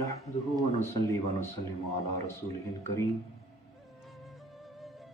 نحمده ونصلي ونسلم على رسوله الكريم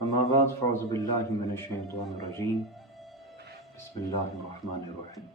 أما بعد فأعوذ بالله من الشيطان الرجيم بسم الله الرحمن الرحيم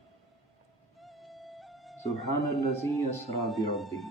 سبحان الذي أسرى بعبده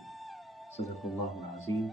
صدق الله العظيم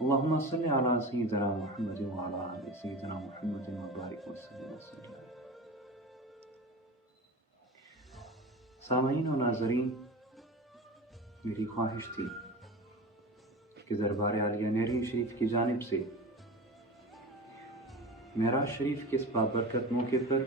اللهم صل على سيدنا محمد وعلى آل سيدنا محمد وبارك وسلم سامعین و ناظرین، میری خواہش تھی کہ دربار عالیہ نیرین شریف کی جانب سے معراج شریف کے اس بابرکت موقع پر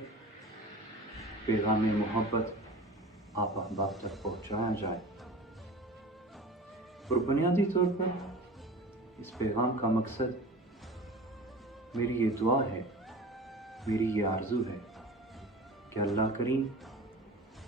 پیغام محبت آپ احباب تک پہنچایا جائے، اور بنیادی طور پر اس پیغام کا مقصد میری یہ دعا ہے، میری یہ آرزو ہے کہ اللہ کریم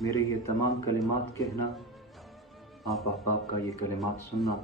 میرے یہ تمام کلمات کہنا، آپ احباب کا یہ کلمات سننا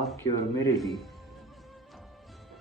آپ کے اور میرے لیے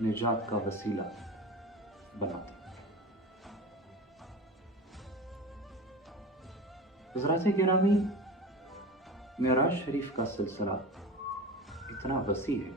نجات کا وسیلہ بناتا ہے۔ حضرات گرامی، معراج شریف کا سلسلہ اتنا وسیع ہے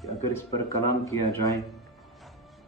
کہ اگر اس پر کلام کیا جائے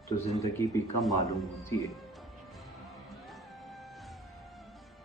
تو زندگی بھی کم معلوم ہوتی ہے،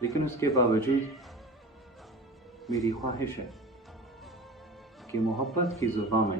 لیکن اس کے باوجود میری خواہش ہے کہ محبت کی زبان میں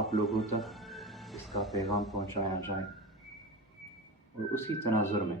آپ لوگوں تک اس کا پیغام پہنچایا جائے، اور اسی تناظر میں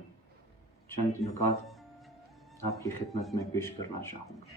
چند نکات آپ کی خدمت میں پیش کرنا چاہوں گا۔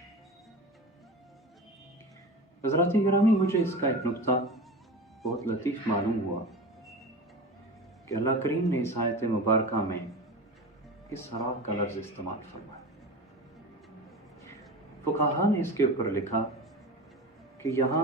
حضرات گرامی، مجھے اس کا ایک نکتہ بہت لطیف معلوم ہوا کہ اللہ کریم نے اس آیت مبارکہ میں اسراء کا لفظ استعمال فرمایا۔ فقہاء نے اس کے اوپر لکھا کہ یہاں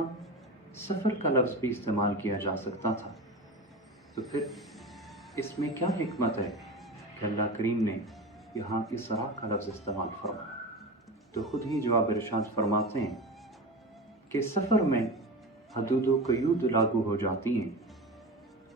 سفر کا لفظ بھی استعمال کیا جا سکتا تھا، تو پھر اس میں کیا حکمت ہے کہ اللہ کریم نے یہاں اسراء کا لفظ استعمال فرمایا؟ تو خود ہی جواب ارشاد فرماتے ہیں کہ سفر میں حدود و قیود لاگو ہو جاتی ہیں،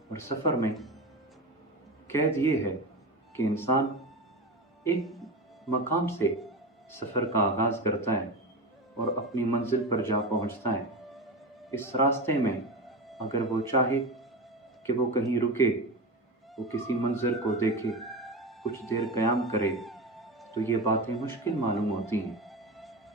اور سفر میں قید یہ ہے کہ انسان ایک مقام سے سفر کا آغاز کرتا ہے اور اپنی منزل پر جا پہنچتا ہے۔ اس راستے میں اگر وہ چاہے کہ وہ کہیں رکے، وہ کسی منظر کو دیکھے، کچھ دیر قیام کرے، تو یہ باتیں مشکل معلوم ہوتی ہیں،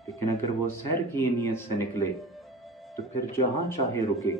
لیکن اگر وہ سیر کی نیت سے نکلے تو پھر جہاں چاہے رکے،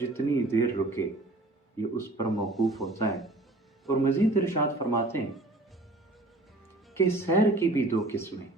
جتنی دیر رکے، یہ اس پر موقوف ہوتا ہے۔ اور مزید ارشاد فرماتے ہیں کہ سیر کی بھی دو قسمیں،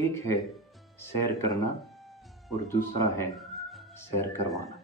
ایک ہے سیر کرنا اور دوسرا ہے سیر کروانا۔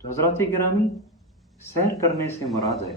تو حضرات گرامی، سیر کرنے سے مراد ہے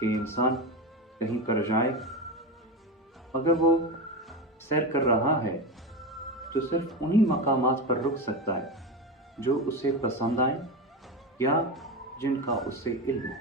کہ انسان کہیں پر جائے، اگر وہ سیر کر رہا ہے تو صرف انہی مقامات پر رک سکتا ہے جو اسے پسند آئیں یا جن کا اسے علم ہو،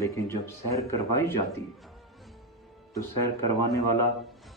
لیکن جب سیر کروائی جاتی ہے تو سیر کروانے والا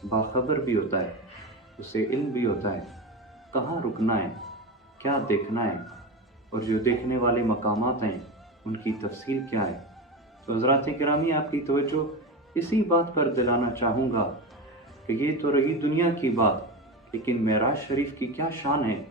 باخبر بھی ہوتا ہے، اسے علم بھی ہوتا ہے کہاں رکنا ہے، کیا دیکھنا ہے، اور جو دیکھنے والے مقامات ہیں ان کی تفصیل کیا ہے۔ تو حضرات گرامی، آپ کی توجہ اسی بات پر دلانا چاہوں گا کہ یہ تو رہی دنیا کی بات، لیکن معراج شریف کی کیا شان ہے۔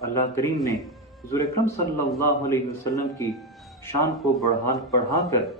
اللہ کریم نے حضور اکرم صلی اللہ علیہ وسلم کی شان کو بڑھا کر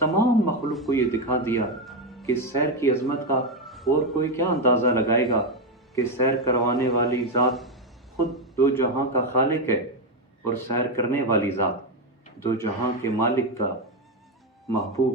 تمام مخلوق کو یہ دکھا دیا کہ سیر کی عظمت کا اور کوئی کیا اندازہ لگائے گا کہ سیر کروانے والی ذات خود دو جہاں کا خالق ہے، اور سیر کرنے والی ذات دو جہاں کے مالک کا محبوب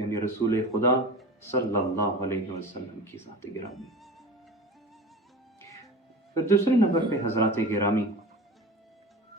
یعنی رسول خدا صلی اللہ علیہ وسلم کی ذات گرامی۔ پھر دوسرے نمبر پہ حضرات گرامی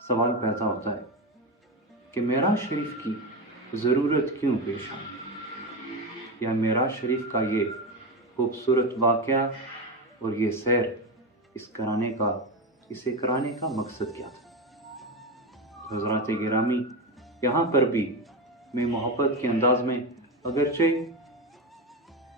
سوال پیدا ہوتا ہے کہ معراج شریف کی ضرورت کیوں پیش آئی، یا معراج شریف کا یہ خوبصورت واقعہ اور یہ سیر اسے کرانے کا مقصد کیا تھا۔ حضرات گرامی، یہاں پر بھی میں محبت کے انداز میں اگرچہ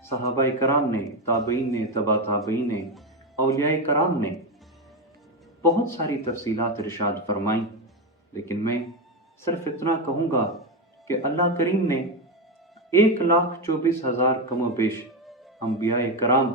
صحابہ کرام نے، تابعین نے، تبع تابعین نے، اولیاء کرام نے بہت ساری تفصیلات ارشاد فرمائیں، لیکن میں صرف اتنا کہوں گا کہ اللہ کریم نے 1,24,000 کم و بیش انبیاء کرام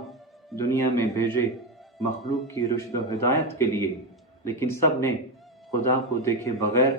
دنیا میں بھیجے مخلوق کی رشد و ہدایت کے لیے، لیکن سب نے خدا کو دیکھے بغیر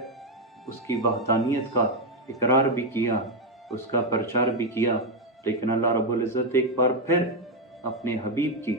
اس کی وحدانیت کا اقرار بھی کیا، اس کا پرچار بھی کیا، لیکن اللہ رب العزت ایک بار پھر اپنے حبیب کی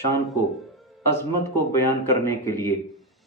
شان کو، عظمت کو بیان کرنے کے لیے،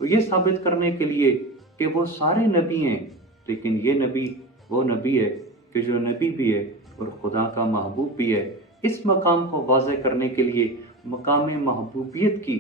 یہ ثابت کرنے کے لیے کہ وہ سارے نبی ہیں، لیکن یہ نبی وہ نبی ہے کہ جو نبی بھی ہے اور خدا کا محبوب بھی ہے، اس مقام کو واضح کرنے کے لیے، مقام محبوبیت کی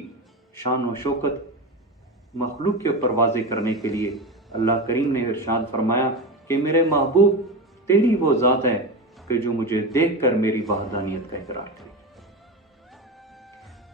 شان و شوکت مخلوق کے اوپر واضح کرنے کے لیے اللہ کریم نے ارشاد فرمایا کہ میرے محبوب تیری وہ ذات ہے کہ جو مجھے دیکھ کر میری وحدانیت کا اقرار کرے۔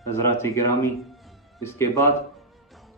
حضرات گرامی، اس کے بعد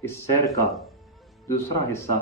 اس سیر کا دوسرا حصہ،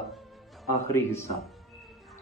آخری حصہ،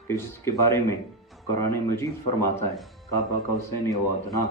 کہ جس کے بارے میں قرآن مجید فرماتا ہے کعبہ قوسین و ادنیٰ،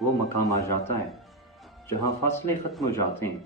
وہ مقام آ جاتا ہے جہاں فاصلے ختم ہو جاتے ہیں،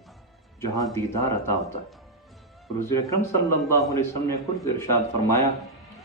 جہاں دیدار عطا ہوتا ہے۔ اور حضور اکرم صلی اللہ علیہ وسلم نے خود ارشاد فرمایا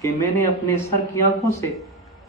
کہ میں نے اپنے سر کی آنکھوں سے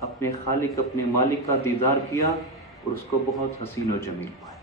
اپنے خالق، اپنے مالک کا دیدار کیا اور اس کو بہت حسین و جمیل پایا۔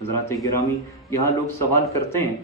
حضرات گرامی، یہاں لوگ سوال کرتے ہیں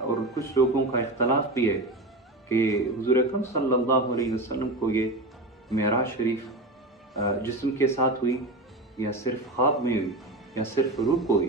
اور کچھ لوگوں کا اختلاف بھی ہے کہ حضور اکرم صلی اللہ علیہ وسلم کو یہ معراج شریف جسم کے ساتھ ہوئی یا صرف خواب میں ہوئی یا صرف روح کو ہوئی؟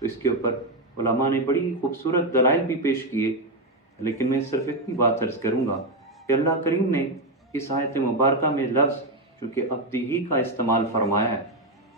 تو اس کے اوپر علماء نے بڑی خوبصورت دلائل بھی پیش کیے، لیکن میں صرف اتنی بات عرض کروں گا کہ اللہ کریم نے اس آیت مبارکہ میں لفظ چونکہ عبدی ہی کا استعمال فرمایا ہے،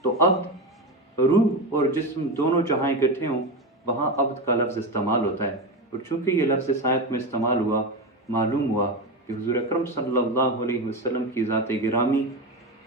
تو عبد، روح اور جسم دونوں جہاں اکٹھے ہوں وہاں عبد کا لفظ استعمال ہوتا ہے، اور چونکہ یہ لفظ اس آیت میں استعمال ہوا، معلوم ہوا کہ حضور اکرم صلی اللہ علیہ وسلم کی ذات گرامی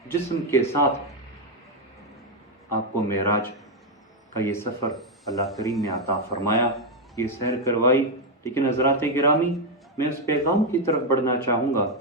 جسم کے ساتھ آپ کو معراج کا یہ سفر اللہ کریم نے عطا فرمایا، یہ سیر کروائی۔ لیکن حضرات گرامی، میں اس پیغام کی طرف بڑھنا چاہوں گا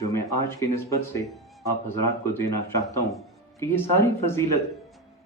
جو میں آج کی نسبت سے آپ حضرات کو دینا چاہتا ہوں کہ یہ ساری فضیلت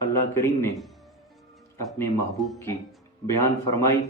اللہ کریم نے اپنے محبوب کی بیان فرمائی،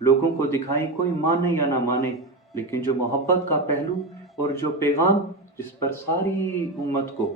لوگوں کو دکھائی، کوئی مانے یا نہ مانے، لیکن جو محبت کا پہلو اور جو پیغام جس پر ساری امت کو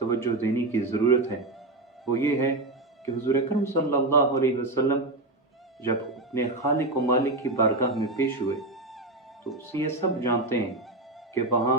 توجہ دینے کی ضرورت ہے وہ یہ ہے کہ حضور اکرم صلی اللہ علیہ وسلم جب اپنے خالق و مالک کی بارگاہ میں پیش ہوئے تو یہ سب جانتے ہیں کہ وہاں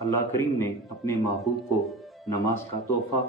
اللہ کریم نے اپنے محبوب کو نماز کا تحفہ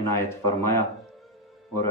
عنایت فرمایا، اور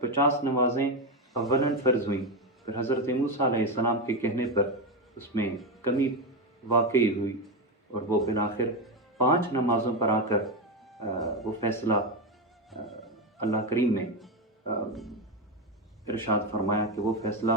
50 نمازیں اولاً فرض ہوئیں، پھر حضرت موسیٰ علیہ السلام کے کہنے پر اس میں کمی واقعی ہوئی، اور وہ بالآخر 5 نمازوں پر آ کر وہ فیصلہ اللہ کریم نے ارشاد فرمایا کہ وہ فیصلہ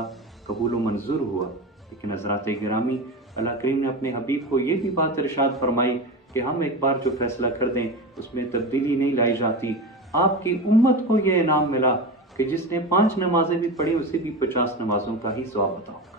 قبول و منظور ہوا۔ لیکن حضرات گرامی، اللہ کریم نے اپنے حبیب کو یہ بھی بات ارشاد فرمائی کہ ہم ایک بار جو فیصلہ کر دیں اس میں تبدیلی نہیں لائی جاتی۔ آپ کی امت کو یہ انعام ملا کہ جس نے 5 نمازیں بھی پڑھی اسے بھی 50 نمازوں کا ہی ثواب عطا ہوگا۔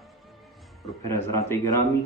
اور پھر حضرات گرامی،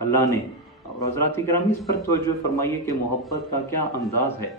اللہ نے، اور حضرات گرامی اس پر توجہ فرمائیے کہ محبت کا کیا انداز ہے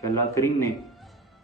کہ اللہ کریم نے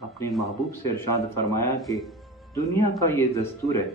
اپنے محبوب سے ارشاد فرمایا کہ دنیا کا یہ دستور ہے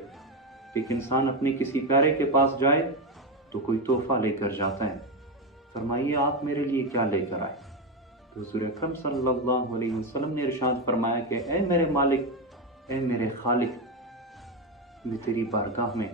کہ انسان اپنے کسی پیارے کے پاس جائے تو کوئی تحفہ لے کر جاتا ہے، فرمائیے آپ میرے لیے کیا لے کر آئے؟ تو حضور اکرم صلی اللہ علیہ وسلم نے ارشاد فرمایا کہ اے میرے مالک، اے میرے خالق، میں تیری بارگاہ میں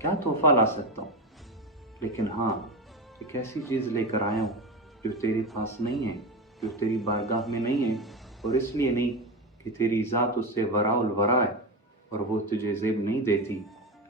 کیا تحفہ لا سکتا ہوں، لیکن ہاں ایک ایسی چیز لے کر آیا ہوں جو تیرے پاس نہیں ہے، جو تیری بارگاہ میں نہیں ہے، اور اس لیے نہیں کہ تیری ذات اس سے وراء الورا ہے اور وہ تجھے زیب نہیں دیتی،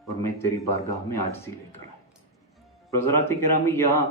اور میں تیری بارگاہ میں عاجزی لے کر آیا۔ حضرات گرامی، یہاں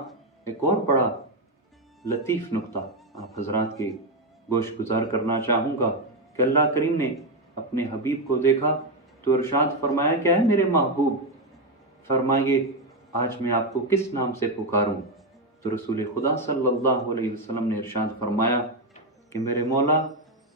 ایک اور بڑا لطیف نقطہ آپ حضرات کے گوش گزار کرنا چاہوں گا کہ اللہ کریم نے اپنے حبیب کو دیکھا تو ارشاد فرمایا کہ اے میرے محبوب، فرمائیے آج میں آپ کو کس نام سے پکاروں؟ تو رسول خدا صلی اللہ علیہ وسلم نے ارشاد فرمایا کہ میرے مولا،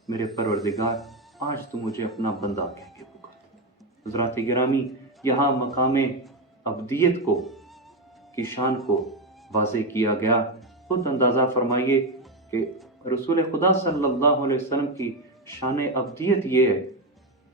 میرے پروردگار، آج تو مجھے اپنا بندہ کہہ کے پکار۔ حضرات گرامی، یہاں مقام عبدیت کو کی شان کو واضح کیا گیا۔ خود اندازہ فرمائیے کہ رسول خدا صلی اللہ علیہ وسلم کی شان عبدیت یہ ہے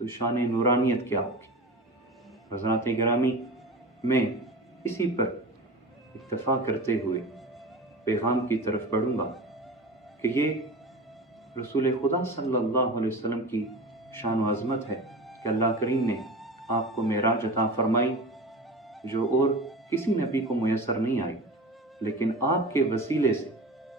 تو شان نورانیت کیا ہوگی؟ حضرات گرامی، میں اسی پر اکتفا کرتے ہوئے پیغام کی طرف بڑھوں گا کہ یہ رسول خدا صلی اللہ علیہ وسلم کی شان و عظمت ہے کہ اللہ کریم نے آپ کو معراج عطا فرمائی جو اور کسی نبی کو میسر نہیں آئی، لیکن آپ کے وسیلے سے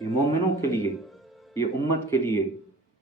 یہ مومنوں کے لیے، یہ امت کے لیے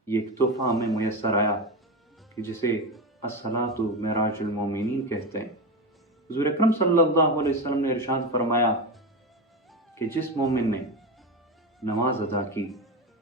یہ ایک تحفہ ہمیں میسر آیا کہ جسے الصلاۃ معراج المومنین کہتے ہیں۔ حضور اکرم صلی اللہ علیہ وسلم نے ارشاد فرمایا کہ جس مومن نے نماز ادا کی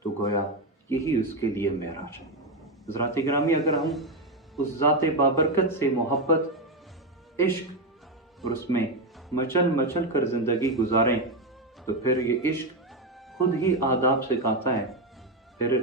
تو گویا یہی اس کے لیے معراج ہے۔ حضرات گرامی، اگر ہم اس ذات بابرکت سے محبت، عشق اور اس میں مچل مچل کر زندگی گزاریں تو پھر یہ عشق خود ہی آداب سکھاتا ہے، پھر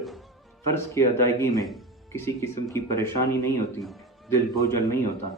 فرض کی ادائیگی میں کسی قسم کی پریشانی نہیں ہوتی، دل بوجھل نہیں ہوتا۔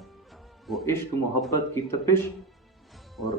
وہ عشق محبت کی تپش اور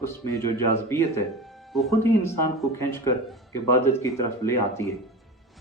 اس میں جو جاذبیت ہے وہ خود ہی انسان کو کھینچ کر عبادت کی طرف لے آتی ہے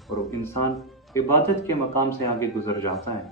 اور انسان عبادت کے مقام سے آگے گزر جاتا ہے۔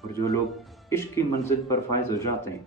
اور جو لوگ عشق کی منزل پر فائز ہو جاتے ہیں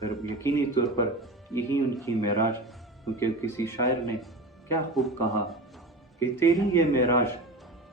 پھر یقینی طور پر یہی ان کی معراج، کیونکہ کسی شاعر نے کیا خوب کہا کہ تیری یہ معراج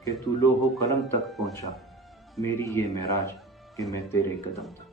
کہ تو لوح و قلم تک پہنچا، میری یہ معراج کہ میں تیرے قدم تک